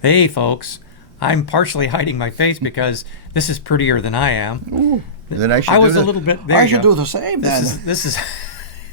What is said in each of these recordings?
Hey, folks. I'm partially hiding my face because this is prettier than I am. Ooh, then I was a little bit. There I you should go. do the same then. This is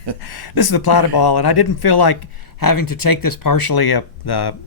this is the Platyball, and I didn't feel like having to take this partially up the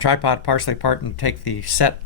tripod partially apart and take the set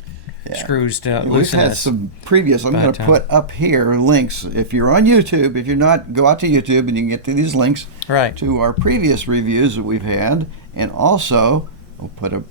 screws to We've loosen had this. some previous. I'm going to put up here links. If you're on YouTube, if you're not, go out to YouTube and you can get to these links to our previous reviews that we've had, and also we'll put a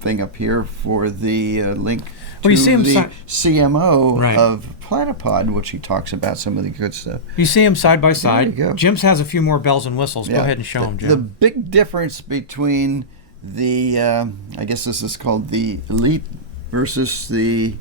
thing up here for the link to you see the CMO of Platypod, which he talks about some of the good stuff. You see them side by side. There you go. Jim's has a few more bells and whistles. Go ahead and show them, Jim. The big difference between the, I guess this is called the Elite versus the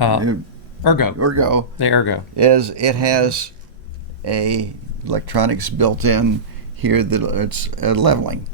Ergo. The Ergo is it has a electronics built in here that it's leveling.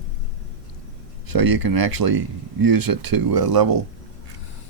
So you can actually use it to level.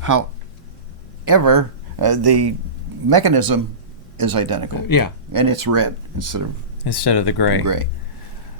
However, the mechanism is identical. Yeah. And it's red instead of the gray. Gray.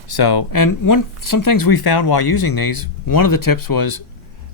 So, and some things we found while using these, one of the tips was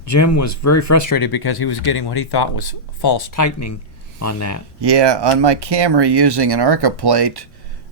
Jim was very frustrated because he was getting what he thought was false tightening on that. Yeah, on my camera using an Arca plate,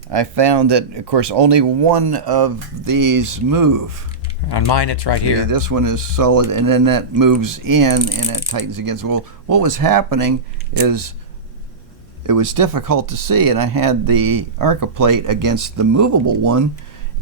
I found that, of course, only one of these move. On mine, it's right here. This one is solid, and then that moves in, and it tightens against. Well, what was happening is it was difficult to see, and I had the Arca plate against the movable one,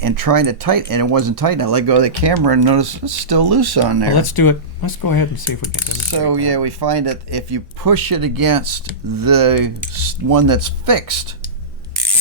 and trying to tighten, and it wasn't tight. I let go of the camera and notice it's still loose on there. Well, let's do it. Let's go ahead and see if we can. So yeah, we find that if you push it against the one that's fixed,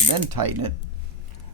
and then tighten it.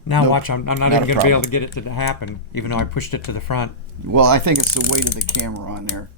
Now watch, I'm not even going to be able to get it to happen, even though I pushed it to the front. Well, I think it's the weight of the camera on there.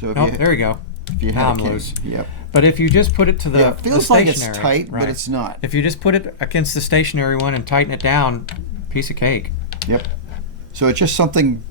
So if there you go. If you now have I'm loose. Yep. But if you just put it to the it feels the like it's tight, but it's not. If you just put it against the stationary one and tighten it down, piece of cake. Yep. So it's just something,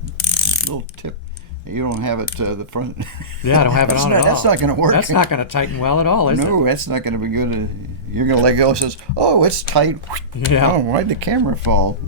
little tip. You don't have it to the front. Yeah, I don't have it on at all. That's not going to work. That's not going to tighten well at all, is it? No, that's not going to be good. You're going to let go. It says, oh, it's tight. Yeah. Oh, why'd the camera fall?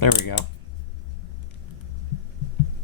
There we go.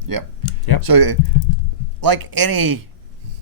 Yep. So, like any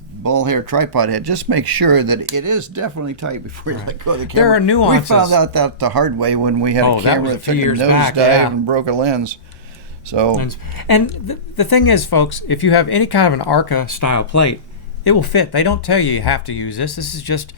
ball hair tripod head, just make sure that it is definitely tight before you let go of the camera. There are nuances. We found out that the hard way when we had a camera that took a nosedive and broke a lens. So, and the thing is, folks, if you have any kind of an Arca style plate, it will fit. They don't tell you have to use this. This is just,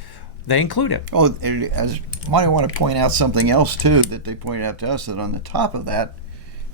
they include it. Oh, I might want to point out something else too that they pointed out to us, that on the top of that,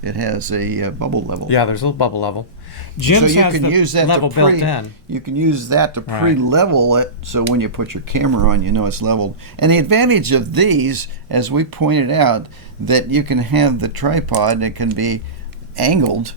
it has a bubble level. Yeah, there's a little bubble level. Jim's so you has can the use that level built in. You can use that to pre-level it, so when you put your camera on, you know it's leveled. And the advantage of these, as we pointed out, that you can have the tripod, it can be angled,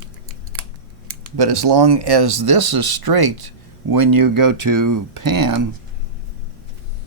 but as long as this is straight, when you go to pan,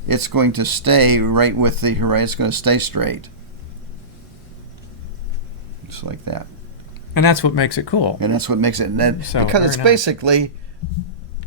it's going to stay right with the horizon. It's going to stay straight. Just like that. And that's what makes it cool. And that's what makes it, because it's basically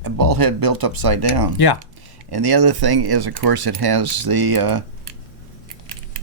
a ball head built upside down. Yeah. And the other thing is, of course, it has the,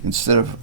instead of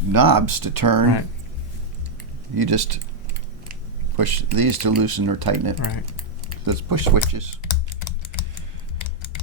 knobs to turn, you just push these to loosen or tighten it. Right. There's push switches.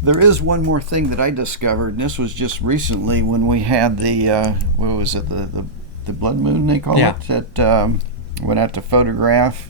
There is one more thing that I discovered, and this was just recently when we had the, what was it, the blood moon they call it, that went out to photograph.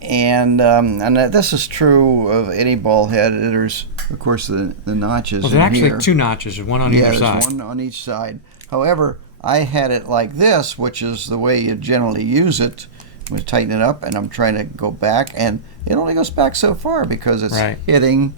And this is true of any ball head. There's, of course, the notches. Well, there are actually two notches, one on either side. Yeah, there's one on each side. However, I had it like this, which is the way you generally use it. We tighten it up, and I'm trying to go back, and it only goes back so far because it's hitting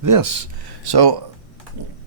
this. So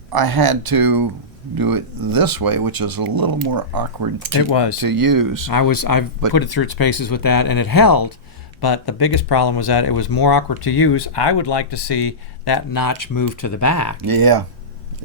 I had to do it this way, which is a little more awkward to use. I've put it through its paces with that, and it held, but the biggest problem was that it was more awkward to use. I would like to see that notch move to the back. Yeah,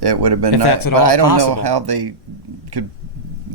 it would have been nice, but I don't know how they could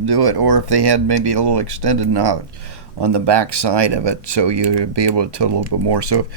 do it, or if they had maybe a little extended notch on the back side of it, so you'd be able to tilt a little bit more. So if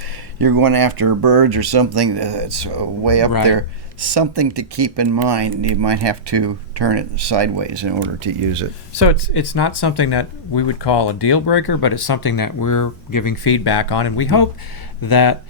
you're going after birds or something that's way up there, something to keep in mind. You might have to turn it sideways in order to use it. So it's not something that we would call a deal breaker, but it's something that we're giving feedback on, and we hope that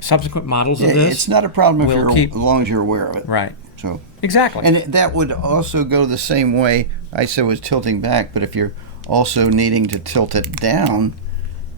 subsequent models of this. It's not a problem if will as long as you're aware of it. Right. So exactly. And that would also go the same way. I said was tilting back, but if you're also needing to tilt it down,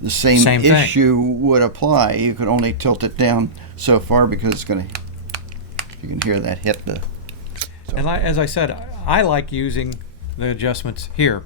the same issue would apply. You could only tilt it down so far because it's going to. You can hear that hit the. So. And as I said, I like using the adjustments here.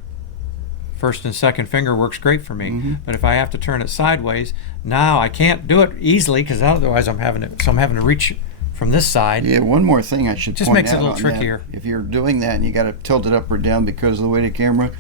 First and second finger works great for me. Mm-hmm. But if I have to turn it sideways, now I can't do it easily because otherwise I'm having to reach from this side. Yeah, one more thing I should just point makes out it a little on trickier. That. If you're doing that and you got to tilt it up or down because of the weight of the camera,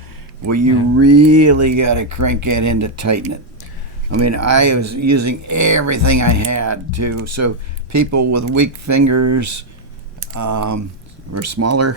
well, you really got to crank that in to tighten it. I mean, I was using everything I had to. So people with weak fingers or smaller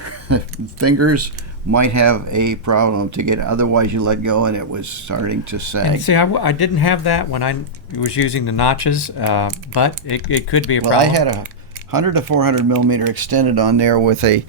fingers might have a problem to get. Otherwise, you let go and it was starting to sag. And see, I didn't have that when I was using the notches, but it could be a problem. I had a 100 to 400 millimeter extended on there with a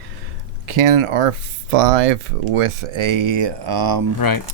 Canon R5 with a right.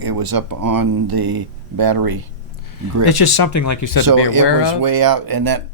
It was up on the battery grip. It's just something like you said so to be aware of. it was way out, and that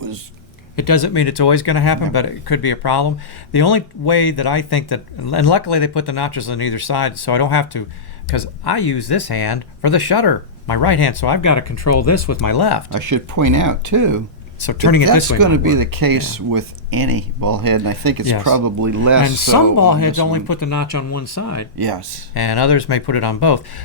was. It doesn't mean it's always going to happen, but it could be a problem. The only way that I think that, and luckily they put the notches on either side, so I don't have to, because I use this hand for the shutter, my right hand, so I've got to control this with my left. I should point out too. So turning it this way. That's going to be the case with any ball head, and I think it's probably less. And some ball heads only put the notch on one side. Yes. And others may put it on both.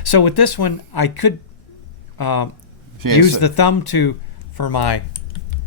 So with this one, I could use the thumb for my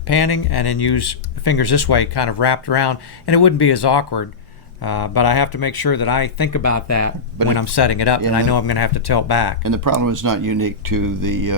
panning, and then use the fingers this way, kind of wrapped around, and it wouldn't be as awkward. But I have to make sure that I think about that when I'm setting it up, and I know I'm going to have to tilt back. And the problem is not unique to the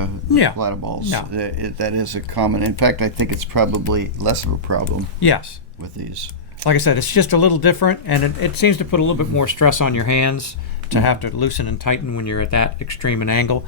Platyballs. No. That is a common. In fact, I think it's probably less of a problem. Yes. With these. Like I said, it's just a little different, and it seems to put a little bit more stress on your hands to have to loosen and tighten when you're at that extreme an angle.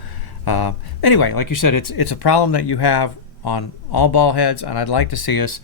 Anyway, like you said, it's a problem that you have on all ball heads, and I'd like to see us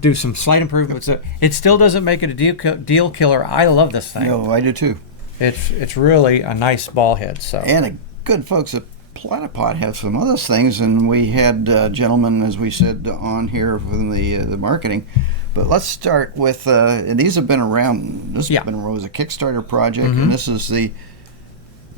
do some slight improvements. It still doesn't make it a deal killer. I love this thing. No, I do too. It's really a nice ball head. So and the good folks at Platypod have some other things, and we had gentlemen, as we said, on here from the marketing. But let's start with, and these have been around. This has been around as a Kickstarter project, and this is the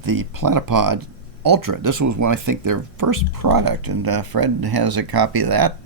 Platypod Ultra. This was I think their first product, and Fred has a copy of that.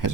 Has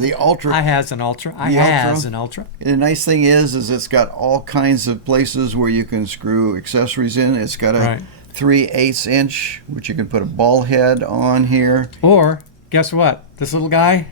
the Ultra. I has an Ultra. An Ultra. And the nice thing is it's got all kinds of places where you can screw accessories in. It's got a 3/8 inch, which you can put a ball head on here. Or guess what? This little guy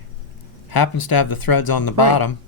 happens to have the threads on the bottom,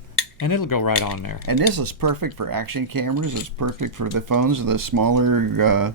and it'll go right on there. And this is perfect for action cameras. It's perfect for the phones, the smaller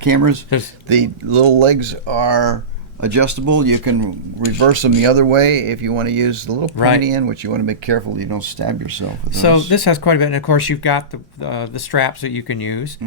cameras. The little legs are adjustable. You can reverse them the other way if you want to use the little pointy end, which you want to be careful you don't stab yourself with those. So this has quite a bit, and of course you've got the straps that you can use,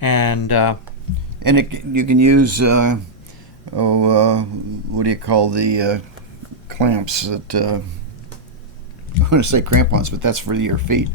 and you can use what do you call the clamps that I want to say crampons, but that's for your feet.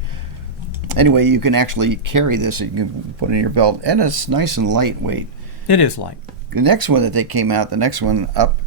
Anyway, you can actually carry this. You can put it in your belt, and it's nice and lightweight. It is light. The next one that they came out, the next one up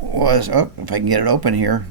was, if I can get it open here,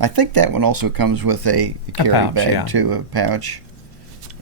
I think that one also comes with a carry bag too, a pouch.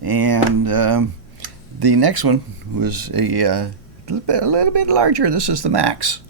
And the next one was a little bit larger. This is the Max.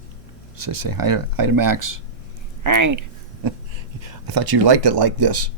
So say hi to Max. Hi. I thought you liked it like this.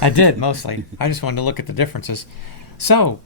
I did, mostly. I just wanted to look at the differences. So,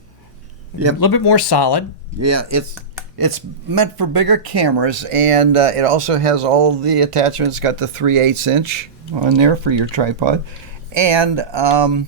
a little bit more solid. Yeah, it's meant for bigger cameras, and it also has all the attachments. It's got the 3/8 inch on there for your tripod, and a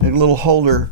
little holder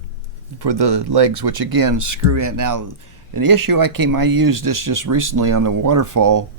for the legs, which again screw in. Now, and the issue I used this just recently on the waterfall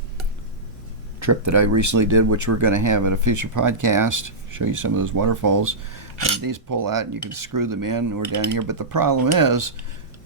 trip that I recently did, which we're going to have at a future podcast. Show you some of those waterfalls. And these pull out, and you can screw them in or down here. But the problem is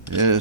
you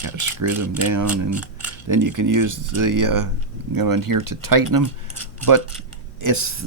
got to screw them down, and then you can use the in here to tighten them. But it's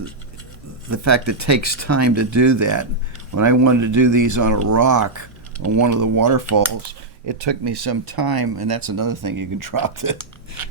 the fact it takes time to do that. When I wanted to do these on a rock on one of the waterfalls, it took me some time, and that's another thing. You can drop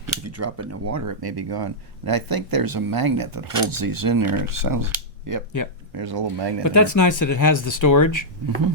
if you drop it in the water, it may be gone. And I think there's a magnet that holds these in there. It sounds, yep. There's a little magnet. But that's nice that it has the storage.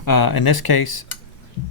In this case,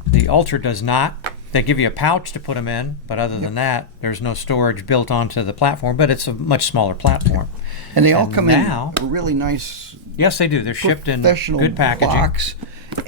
the Ultra does not. They give you a pouch to put them in, but other than that, there's no storage built onto the platform, but it's a much smaller platform. And they all come in a really nice. Yes, they do. They're shipped in good packaging. Box.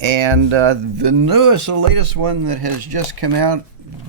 And the newest, the latest one that has just come out,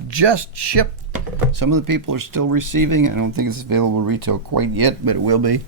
just shipped. Some of the people are still receiving. I don't think it's available retail quite yet, but it will be.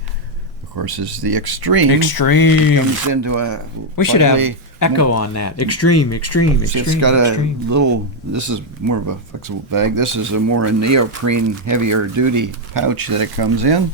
Of course, is the eXtreme. eXtreme comes into a. We should have echo on that. eXtreme. It's got a little. This is more of a flexible bag. This is a more a neoprene, heavier duty pouch that it comes in,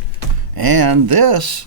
and this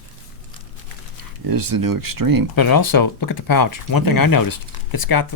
is the new eXtreme. But it also, look at the pouch. One thing I noticed, it's got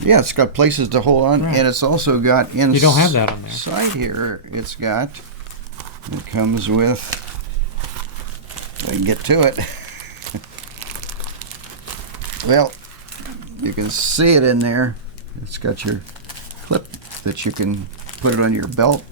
it's got places to hold on, and it's also got inside. You don't have that on there. Inside here, it comes with. If I can get to it. Well, you can see it in there. It's got your clip that you can put it on your belt.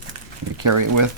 You carry it with.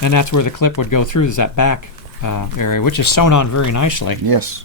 And that's where the clip would go through, is that back area, which is sewn on very nicely. Yes.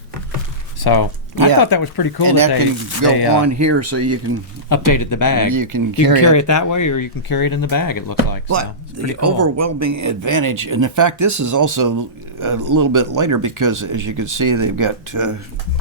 So I thought that was pretty cool. And that can go on here, so you can updated the bag. You can carry it that way, or you can carry it in the bag. It looks like. But the overwhelming advantage, and in fact, this is also a little bit lighter because, as you can see, they've got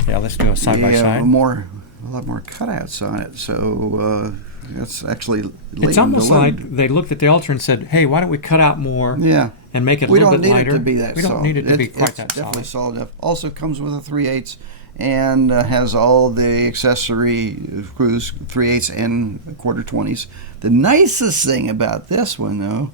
let's do a side by side. A lot more cutouts on it. So that's actually. It's almost like they looked at the Ultra and said, "Hey, why don't we cut out more?" And make it a little bit lighter. We don't need it to be quite that solid. It's definitely solid enough. Also comes with a 3/8 and has all the accessory screws, 3/8 and 1/4 20s. The nicest thing about this one, though,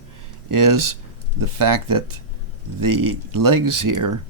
is the fact that the legs here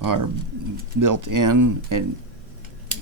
are built in, and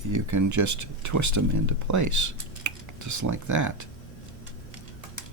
you can just twist them into place, just like that.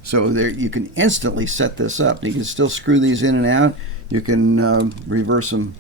So there, you can instantly set this up. You can still screw these in and out. You can reverse them.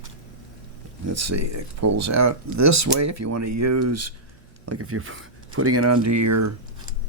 Let's see, it pulls out this way if you want to use, like if you're putting it onto your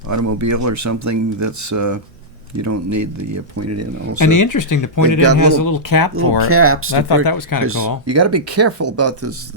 automobile or something that's, you don't need the pointed in also. And the pointed in has a little cap for it. Caps. I thought that was kind of cool. You got to be careful about this.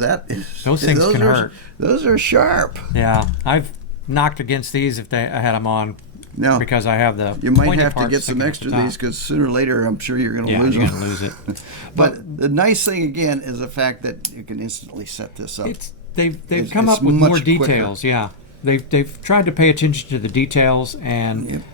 Those things can hurt. Those are sharp. Yeah, I've knocked against these if I had them on. No, because I have the. You might have to get some extra of these because sooner or later I'm sure you're going to lose them. Yeah, you're going to lose it. But the nice thing again is the fact that you can instantly set this up. They've come up with more details. Quicker. Yeah, they've tried to pay attention to the details and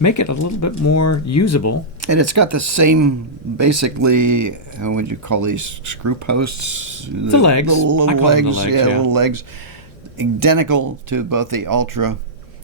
make it a little bit more usable. And it's got the same, basically, what would you call these screw posts? The legs. The little legs. The legs. Little legs. Identical to both the Ultra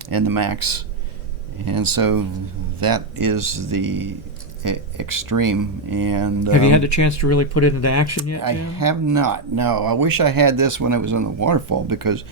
and the Max, and so that is the eXtreme. And have you had the chance to really put it into action yet? I have not. No, I wish I had this when I was on the waterfall because,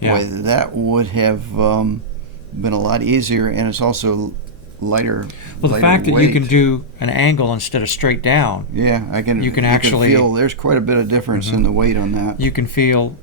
boy, that would have been a lot easier, and it's also lighter. Well, the fact that you can do an angle instead of straight down. Yeah, you can actually feel. There's quite a bit of difference in the weight on that. You can feel.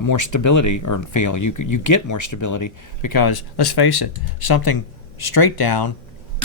More stability, or you get more stability because let's face it, something straight down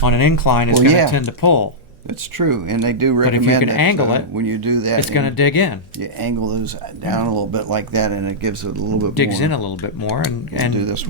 on an incline is going to tend to pull. It's true, and they do recommend. But if you can angle it, when you do that, it's going to dig in. You angle those down a little bit like that, and it gives it a little bit. Digs in a little bit more, and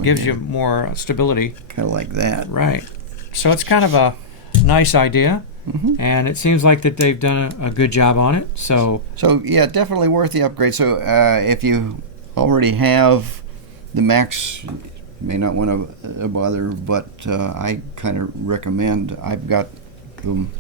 gives you more stability. Kind of like that, right? So it's kind of a nice idea. And it seems like that they've done a good job on it. So yeah, definitely worth the upgrade. So if you already have the Max, you may not want to bother, but I kind of recommend. I've got them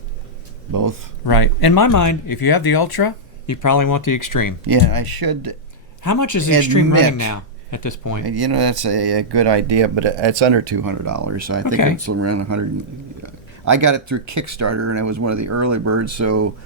both. Right. In my mind, if you have the Ultra, you probably want the eXtreme. Yeah, I should. How much is the eXtreme running now at this point? You know, that's a good idea, but it's under $200. I think it's around 100. I got it through Kickstarter, and it was one of the early birds, so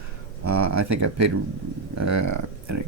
I think I paid, and I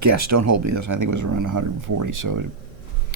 guess, don't hold me this, I think it was around 140, so it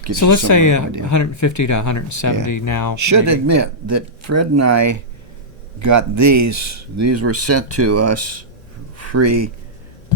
gives you let's say idea. 150 to 170 now. Should admit that Fred and I got these were sent to us free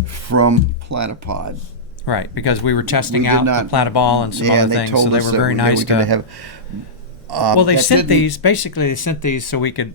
from Platypod. Right, because we were testing out the Platyball and some other things, so they were very nice to have. Well, they that sent didn't- these. Basically, they sent these so we could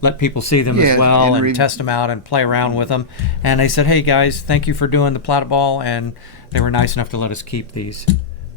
let people see them Yeah, as well and and test them out and play around with them. And they said, "Hey guys, thank you for doing the Platyball," and they were nice enough to let us keep these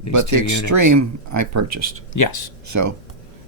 But two the units. eXtreme I purchased. Yes. So,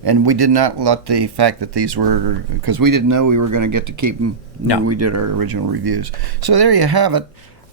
and we did not let the fact that these were, because we didn't know we were going to get to keep them No. when we did our original reviews. So there you have it.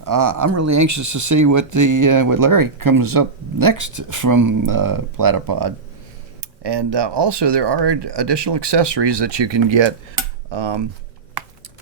I'm really anxious to see what what Larry comes up next from Platypod. And also, there are additional accessories that you can get.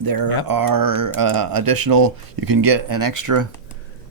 There Yep. are additional. You can get an extra.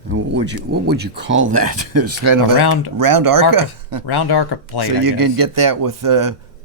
What would you call that? It's kind of A round arca. round arca plate. So I you guess. can get that with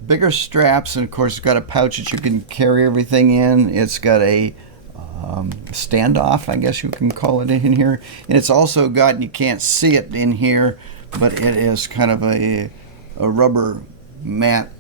bigger straps, and of course, it's got a pouch that you can carry everything in. It's got a standoff, I guess you can call it in here, and it's also got, and you can't see it in here, but it is kind of a rubber mat,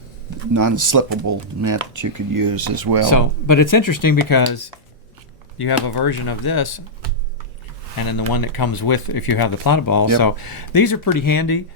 non-slippable mat that you could use as well. So, but it's interesting because you have a version of this, and then the one that comes with if you have the Platyball. Yep. So these are pretty handy.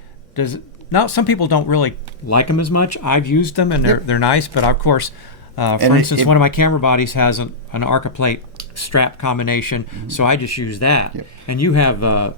Now some people don't really like them as much. I've used them and they're nice, but of course, for instance, one of my camera bodies has an arca plate strap combination, so I just use that. Yep. And you have the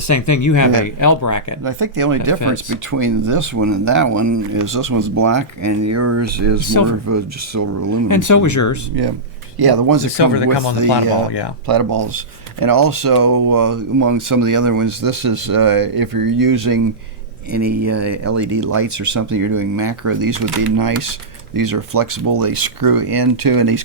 same thing. You have a L bracket. I think the only that difference fits. between this one and that one is this one's black and yours is Silver. more of just silver aluminum. And so was yours. Yeah, the ones The that silver come that with come on the Platyball, yeah. Platyballs. And also among some of the other ones, this is if you're using any LED lights or something, you're doing macro, these would be nice. These are flexible, they screw into, and these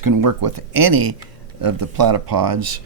can work with any of the platypods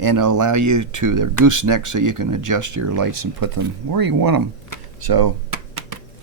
and allow you to, they're gooseneck, so you can adjust your lights and put them where you want them. So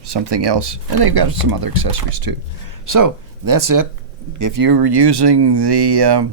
something else, and they've got some other accessories too. So that's it. If you're using the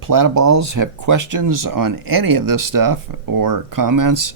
Platyballs, have questions on any of this stuff or comments,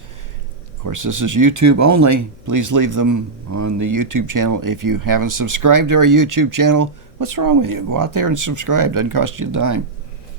of course this is YouTube only, please leave them on the YouTube channel. If you haven't subscribed to our YouTube channel, what's wrong with you? Go out there and subscribe, doesn't cost you a dime.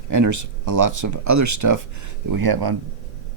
And there's lots of other stuff that we have on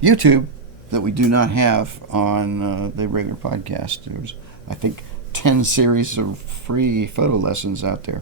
YouTube that we do not have on the regular podcast. There's, I think, 10 series of free photo lessons out there.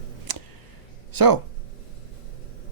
So,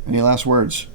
any last words?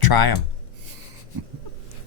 Try them.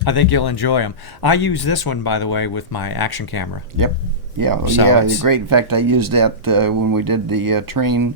I think you'll enjoy them. I use this one, by the way, with my action camera. Yep. Yeah, So yeah, it's- great. In fact, I used that when we did the train.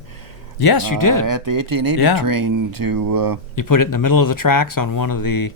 Yes, you did. At the 1880 Yeah. train to... You put it in the middle of the tracks on one of the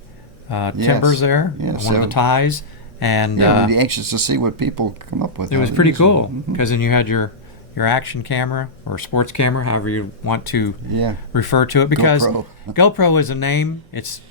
timbers there, Yeah, on one so- of the ties, and we'd be anxious to see what people come up with. it how was to pretty use it. cool Mhm. because then you had your action camera or sports camera, however you want to Yeah. refer to it. Because GoPro. GoPro is a name. It's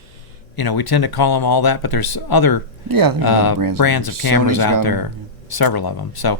we tend to call them all that, but there's other Yeah, there's other brands of cameras Sony's out got there, 'em. several of them. So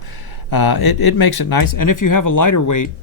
it makes it nice. And if you have a lighter weight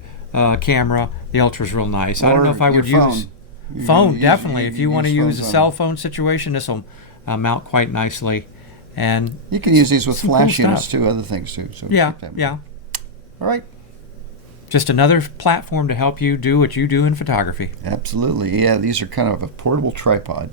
camera, the Ultra's real nice. I don't know if I Or would your use phone. phone. Definitely, if you want to use a phones on cell it. phone situation, this will mount quite nicely. And You can use these with some flash cool units stuff. too, other things too. So yeah, keep that. yeah, All right. just another platform to help you do what you do in photography. Absolutely. Yeah, these are kind of a portable tripod.